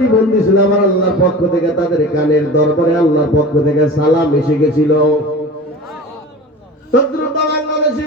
জীবন দিয়েছিল আমার আল্লাহর পক্ষ থেকে, তাদের কানের দরবারে আল্লাহর পক্ষ থেকে সালাম এসে গেছিল। বাংলাদেশে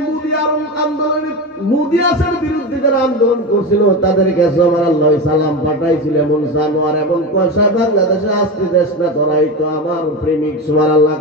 মুদিয়াসের বিরুদ্ধে যারা আন্দোলন করছিল তাদের কাছে আমার আল্লাহ সালাম পাঠাইছিল। এমন জানোয়ার এমন পয়সা বাংলাদেশে আসতে দেশ না ধরাই তো আমার প্রেমিক সুবহানাল্লাহ।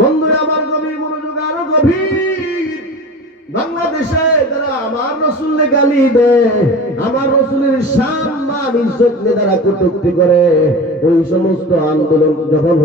বন্ধুরা আমার গভীর মনোযোগ, আরো গভীর। বাংলাদেশে যারা আমার রাসূলকে গালি দেয়, আমার রাসূলের সম্মান ইজ্জত নিয়ে যারা কটূক্তি করে, ওই সমস্ত আন্দোলন যখন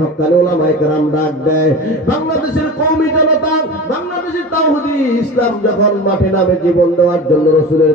হক্কানি উলামায়ে কেরাম ডাক দেয়, বাংলাদেশের কওমি জনতা, বাংলাদেশের তাওহীদি ইসলাম যখন মাঠে নামে জীবন দেওয়ার জন্য রাসূলের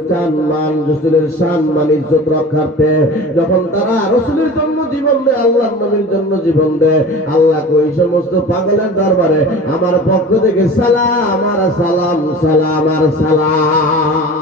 রাসূলের সম্মান ইজ্জত রক্ষার্থে যখন তারা রাসূলের জন্য জীবন দেয়, আল্লাহর নবীর জন্য জীবন দেয়, আল্লাহ ওই সমস্ত পাগলের দরবারে আমার পক্ষ থেকে সালাম আর সালাম, সালাম আর সালাম।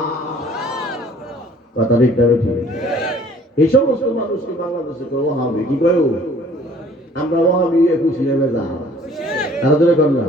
কথা ঠিক ঠিক। এই সমস্ত মানুষকে বাংলাদেশে কেউ ওয়াহাবি কি কয়? আমরা ওয়াহাবি খুশি হয়ে যা তারা ধরে কর না।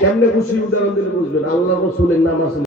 কেমনে খুশি উদাহরণ দিলে বুঝবেন। আল্লাহ রাসূলের নাম আছে